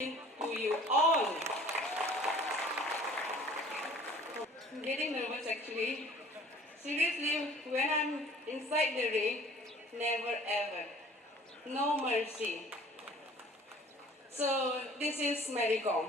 to you all. I'm getting nervous actually. Seriously, when I'm inside the ring, never ever. No mercy. So this is Mary Kom.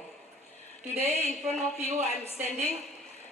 Today in front of you I'm standing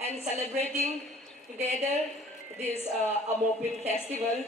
and celebrating together this Amopin festival.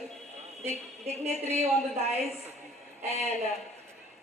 Dignitary on the dais and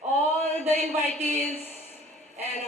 all the invitees and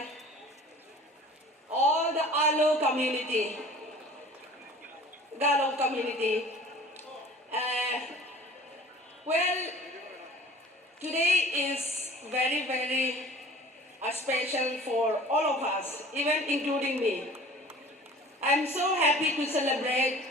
all the Galo community. Uh, well, today is very special for all of us, even including me. I'm so happy to celebrate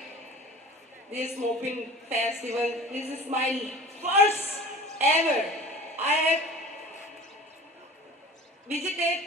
this Mopin festival. This is my first ever.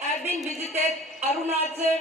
I've been visited Arunachal.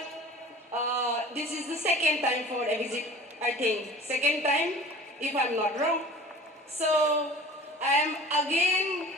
This is the second time for a visit, I think. Second time, if I'm not wrong. So I'm again,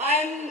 I'm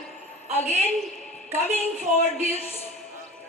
again coming for this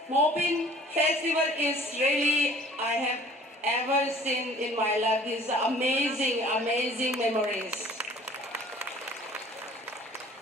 Mopin festival is really I have ever seen in my life. These amazing memories.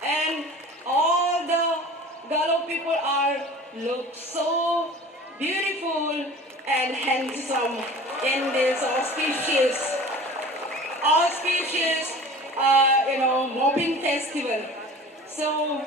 And all the Galo people look so beautiful and handsome in this auspicious Mopin festival. So,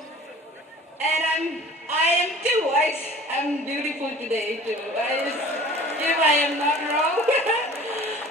and I am too. I'm beautiful today too. If I am not wrong.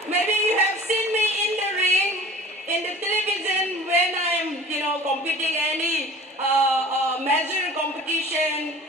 Maybe you have seen me in the ring, in the television when I am, competing any major competition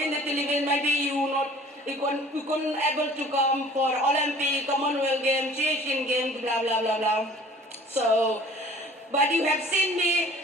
in the television. Maybe you couldn't able to come for Olympic, Commonwealth Games, Asian Games, blah blah blah blah. So, but you have seen me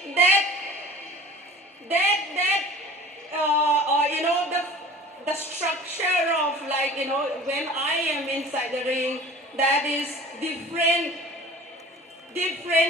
the structure of when I am inside the ring, that is different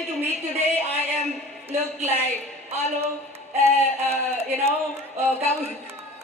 to me. Today I am look like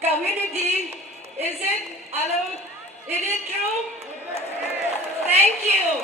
community. Is it? Hello? Is it true? Thank you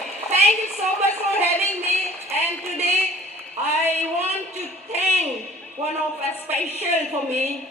so much for having me. And today I want to thank one of a special for me,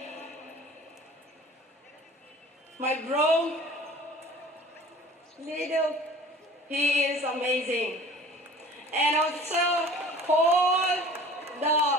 my bro, Lido. He is amazing. And also all the,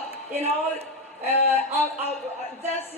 just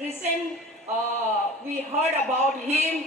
recent, we heard about him,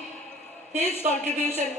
his contribution,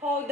how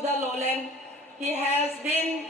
the Lowland, he has been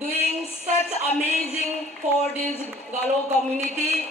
doing such amazing for this Galo community,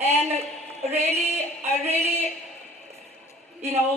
and I really,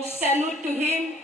salute to him.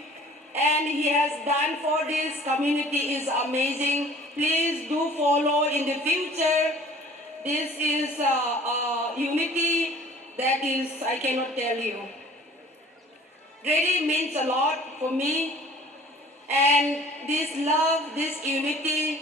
And he has done for this community is amazing. Please do follow in the future. This is unity that is, I cannot tell you. Really means a lot for me. And this love, this unity,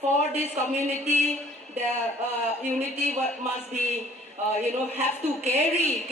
for this community, the unity must be, have to carry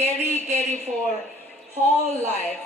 for whole life.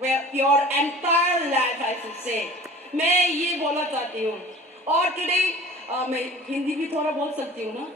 Well, your entire life, I should say. मैं ये बोलना चाहती हूँ. और today मैं हिंदी भी थोड़ा बोल सकती हूँ ना.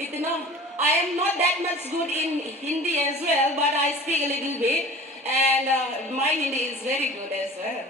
इतना I am not that much good in Hindi as well, but I speak a little bit, and my Hindi is very good as well.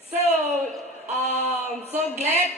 So so glad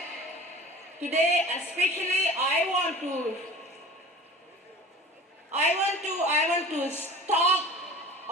today, especially I want to talk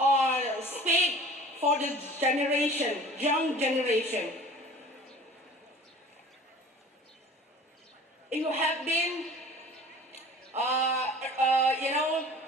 or speak for this generation, young generation. You have been,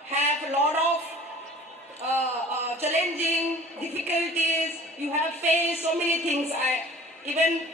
have a lot of challenging difficulties. You have faced so many things. Even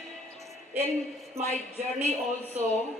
in my journey also,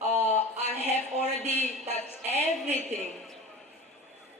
I have already touched everything,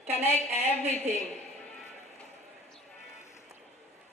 connect everything.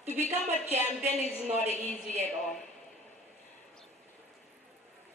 To become a champion is not easy at all.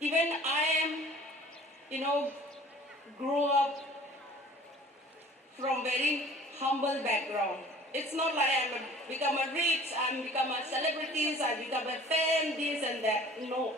Even I am, grew up from very humble background. It's not like become a rich, I'm become a celebrities, I become a fan, this and that. No,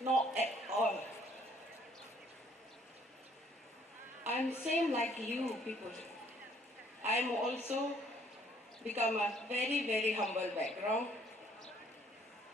not at all. I'm same like you people. I'm also become a very, very humble background.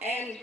And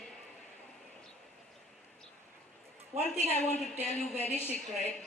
one thing I want to tell you very secret,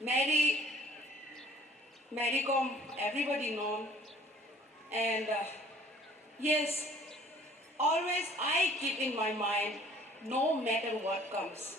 Mary Kom, everybody know. And yes, always I keep in my mind, no matter what comes,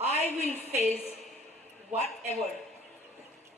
I will face whatever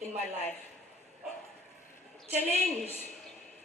in my life. Challenge.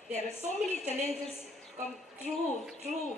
There are so many challenges come through,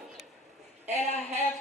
and I have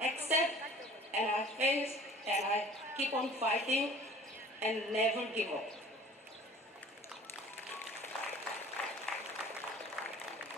accept, and I face, and I keep on fighting, and never give up.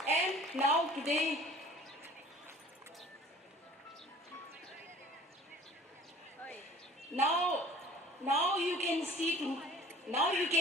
And now today, now you can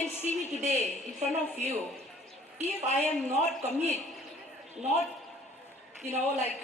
see me today in front of you. If I am not commit, not like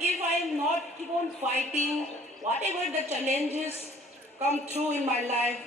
if I am not keep on fighting, whatever the challenges come through in my life,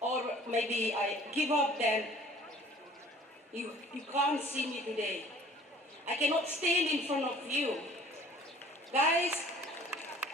or maybe I give up, then you can't see me today. I cannot stand in front of you. Guys,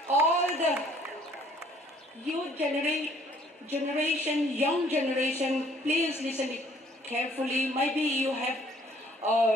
all the youth generation, young generation, please listen carefully. Maybe you have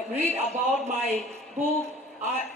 read about my book. I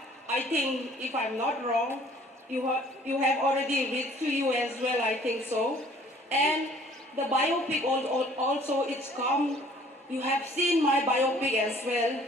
think, if I'm not wrong, you have already read to you as well, I think so. And the biopic also, it's come. You have seen my biopic as well.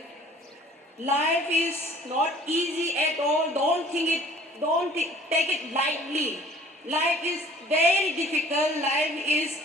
Life is not easy at all. Don't take it lightly. Life is very difficult. Life is,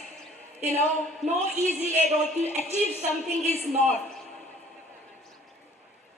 not easy at all. To achieve something is not.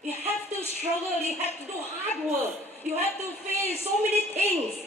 You have to struggle. You have to do hard work. You have to face so many things.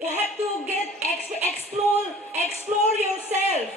You have to explore yourself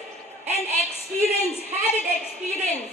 and have it experience.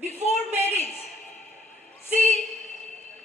Before marriage, see,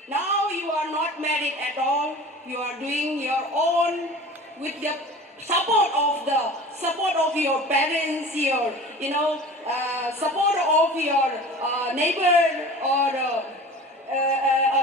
now you are not married at all. You are doing your own with the support of your parents, your support of your neighbor or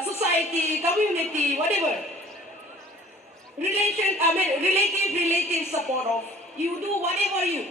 society, community, whatever. Relative support of. You do whatever you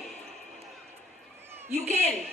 can.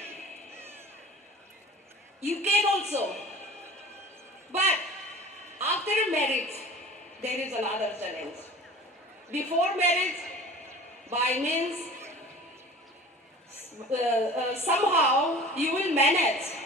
You can also. But after marriage, there is another challenge. Before marriage, by means, somehow you will manage.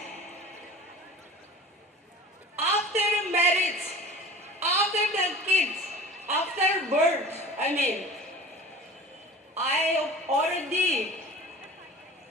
After marriage, after the kids, after birth, I already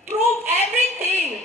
proved everything.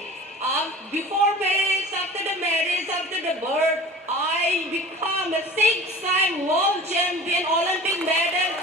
Before marriage, after the marriage, after the birth, I become a 6-time world champion, Olympic medal,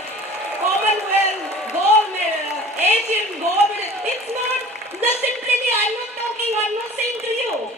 Commonwealth gold medal, Asian gold medal. It's not the simplicity. I'm not saying to you.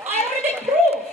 I already proved.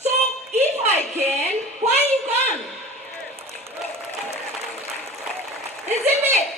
So if I can, why you can't? Isn't it?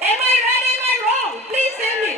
Am I right? Am I wrong? Please tell me.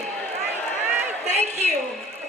Thank you.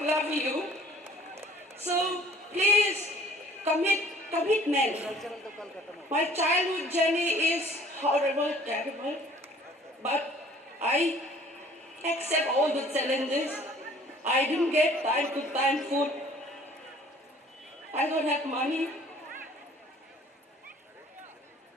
Love you. So please commitment. My childhood journey is horrible, terrible, but I accept all the challenges. I didn't get time to time food. I don't have money.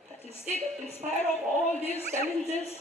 But still, in spite of all these challenges,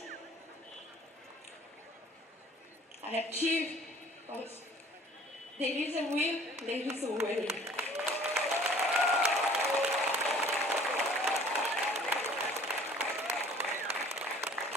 I achieved, because there is a will, there is a way.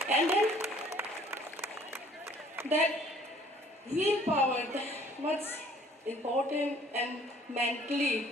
And then that willpower that much important and mentally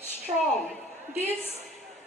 strong. This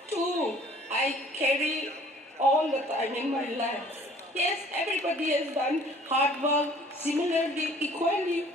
too I carry all the time in my life. Yes, everybody has done hard work similarly, equally,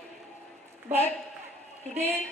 but today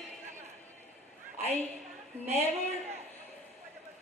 I never,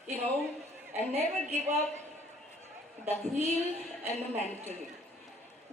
you know, I never give up the will and the mental.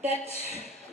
That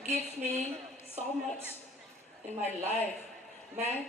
gives me so much in my life. Man,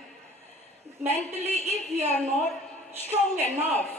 mentally, if we are not strong enough,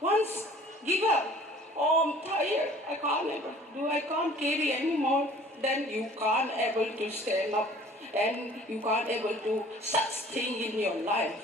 once give up. Oh, I'm tired. I can't able to do. I can't carry anymore. Then you can't able to stand up, and you can't able to such thing in your life.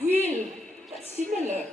Will, that's similar.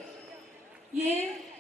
ये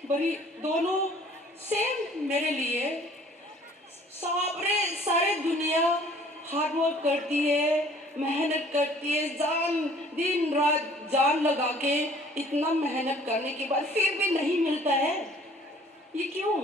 बड़ी दोनों same मेरे लिए सारे दुनिया hard work करती है, मेहनत करती है, दिन रात जान लगा के इतना मेहनत करने के बाद फिर भी नहीं मिलता है। ये क्यों?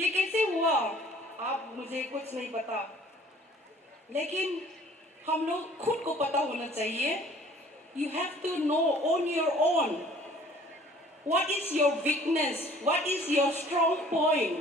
ये कैसे हुआ? आप मुझे कुछ नहीं पता, लेकिन हम लोग खुद को पता होना चाहिए। You have to know on your own what is your weakness, what is your strong point.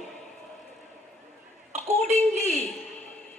Accordingly,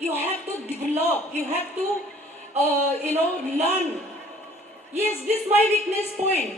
you have to develop, you have to, learn. Yes, this is my weakness point.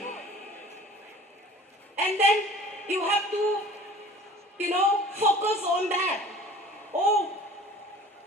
And then you have to, focus on that. Oh,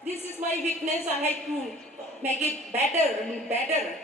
this is my weakness, I have to make it better and better.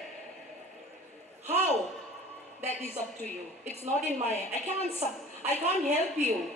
How? That is up to you. It's not in my, I can't help you.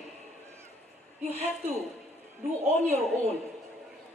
You have to do on your own.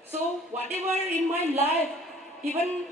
So whatever in my life, even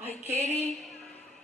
I carry,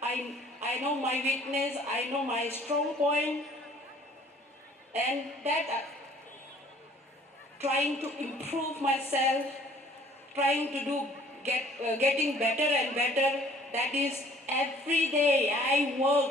I know my weakness, I know my strong point, and that trying to improve myself, trying to do, getting better and better. That is every day I work.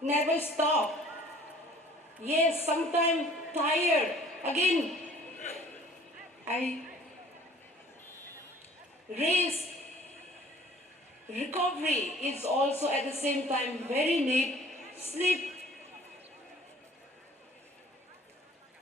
Never stop. Yes, sometimes tired. Again, I race. Recovery is also at the same time very need. Sleep.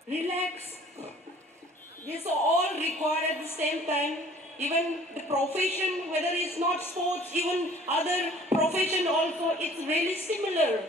Relax. These are all required at the same time. Even the profession, whether it's not sports, even other profession also, it's really similar.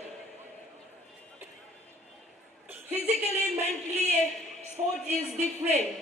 Physically, mentally, sport is different.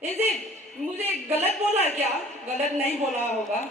Is it? मुझे गलत बोला क्या? गलत नहीं बोला होगा.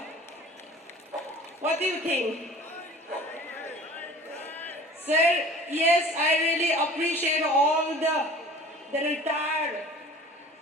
What do you think? Sir, yes, I really appreciate all the retired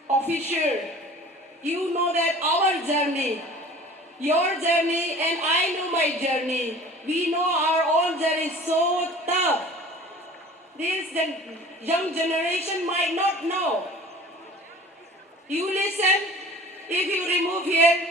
official. You know that our journey, your journey, and I know my journey. We know our own journey is so tough. This the young generation might not know. You listen, if you remove here,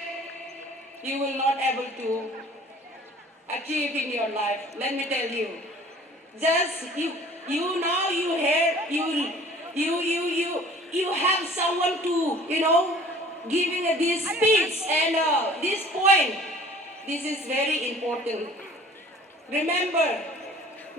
you will not able to achieve in your life. Let me tell you. Just you now you hear you have someone to giving this speech and this point. This is very important. Remember,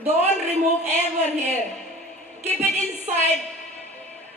don't remove ever here. Keep it inside.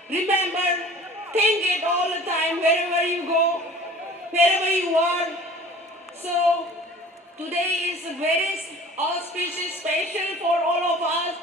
Remember, think it all the time wherever you go, wherever you are. So today is a very auspicious, special for all of us.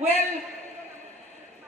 Well,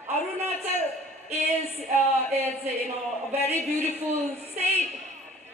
Arunachal is a very beautiful state,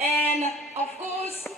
and of course,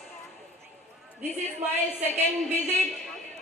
this is my second visit,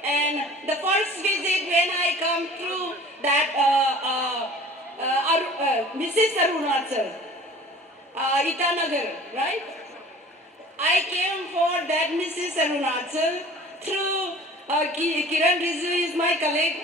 and the first visit when I come through that Mrs. Arunachal, Itanagar, right? I came for that Mrs. Arunachal through Kiran Rijiju is my colleague,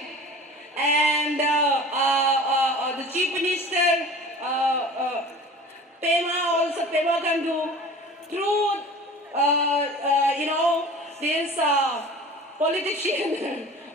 and the Chief Minister Pema Khandu through this politician.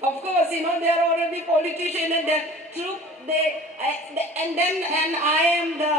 Of course, they are already politician and they're true. And I am the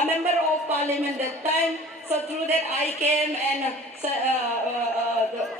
a member of parliament that time. So through that I came and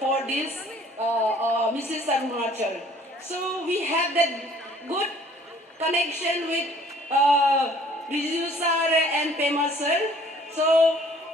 for this Mrs. Arunachal. So we have that good connection with Riju sir and Pema sir. So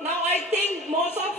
now I think most of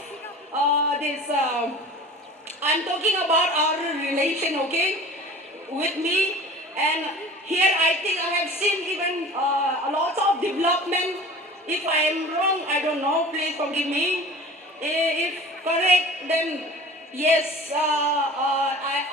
this, I'm talking about our relation, okay, with me. And here I think I have seen even a lot of development. If I am wrong, I don't know, please forgive me. If correct, then yes, I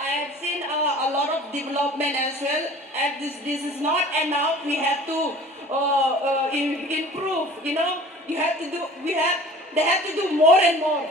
have seen a lot of development as well. And this is not enough. We have to improve. They have to do more and more.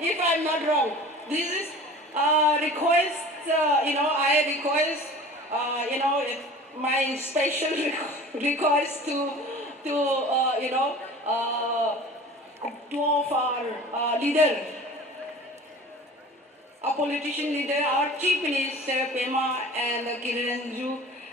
If I'm not wrong, this is request. I request. My special request to two of our leader, a politician leader, our chief minister Pema and Kiran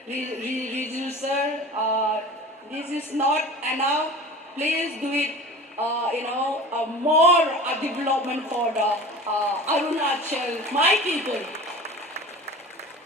Riju sir. This is not enough. Please do it. More development for the Arunachal, my people.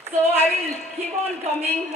So I will keep on coming.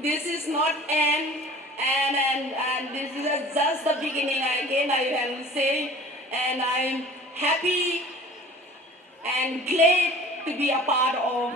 This is not end, and this is just the beginning. Again, I will say, and I'm happy and glad to be a part of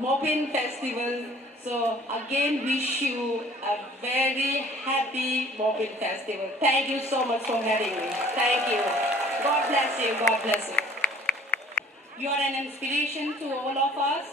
Mopin Festival. So again, wish you a very happy Mopin Festival. Thank you so much for having me. Thank you. God bless you. God bless you. You are an inspiration to all of us,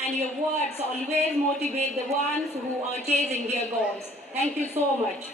and your words always motivate the ones who are chasing their goals. Thank you so much.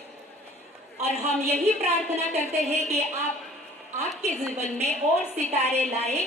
और हम यही प्रार्थना करते हैं कि आप आपके जीवन में और सितारे लाए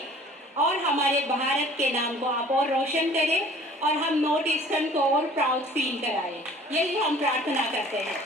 और हमारे भारत के नाम को आप और रोशन करें और हम नॉर्थ ईस्टर्न को और प्राउड फील कराएं। यही हम प्रार्थना करते हैं।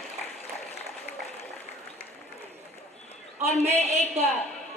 और मैं एक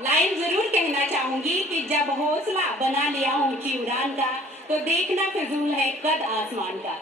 लाइन जरूर कहना चाहूंगी कि जब हौसला बना लिया ऊंची उड़ान का तो देखना फिजूल है कद आसमान का।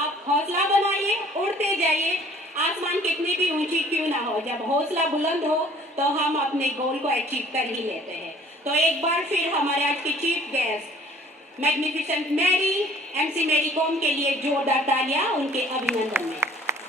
आप हौसला बनाइए, उड़ते जाइए, आसमान कितनी भी ऊंची क्यों ना हो, जब हौसला बुलंद हो तो हम अपने गोल को अचीव कर ही लेते हैं। तो एक बार फिर हमारे आज की chief guest magnificent Mary MC Mary Kom के लिए जोरदार तालियां उनके अभिनंदन में।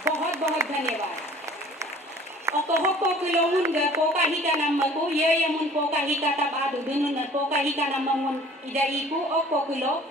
बहुत बहुत धन्यवाद। Okohoko kulongun poka hika namaku ye yamun poka hika tabadu dunun poka hika namamun idaiku okulo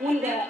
unda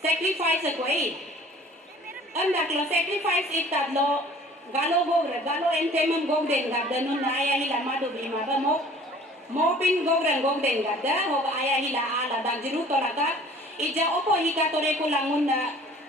sacrifice koi andaklo sacrifice itablo galo galo entemum gogden gadanu naya hila madu bima ba mopin gogden gadda ho aya hila ala dagjiru toraka ija opo hika tore kulangun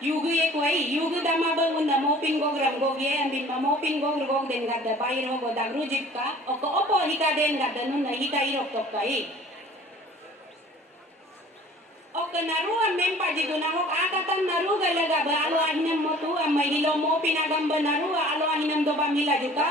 Yugu ye koi, yugu dama ba unda mopin gogram gogye ambin ma mopin gog den gadda bairo go dagru jipka opo hika den gadda nunna hika irok tokkai naru ammem pajiduna hok akatan naru galaga ba alo ahinam motu amma hilo mopin agam ba naru alo ahinam do ba mila जुका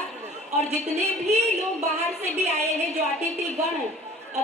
और जितने भी लोग बाहर से भी आए हैं जो अतिथि गण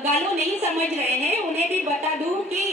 गालो नहीं समझ रहे हैं उन्हें भी बता दूं कि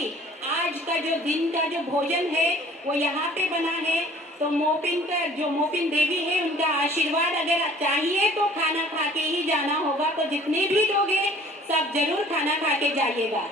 आज का जो दिन का जो भोजन है वो यहाँ पे बना है। तो मोपिन का जो मोपिन देवी है उनका आशीर्वाद अगर चाहिए तो खाना खा के ही जाना होगा। तो जितने भी लोग हैं सब जरूर खाना खा के जाइएगा।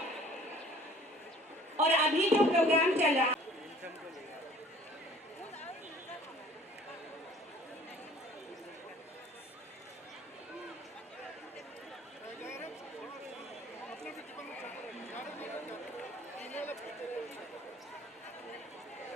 और अभी जो प्रोग्राम चल रहा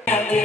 Happy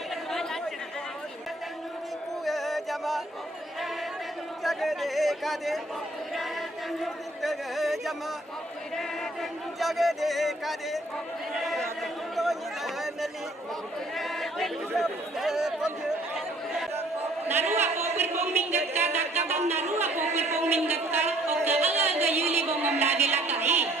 Naru ako perpong minggat ka, dakatan naru ako perpong minggat ka, o ka aga yuli bong lagi lakai.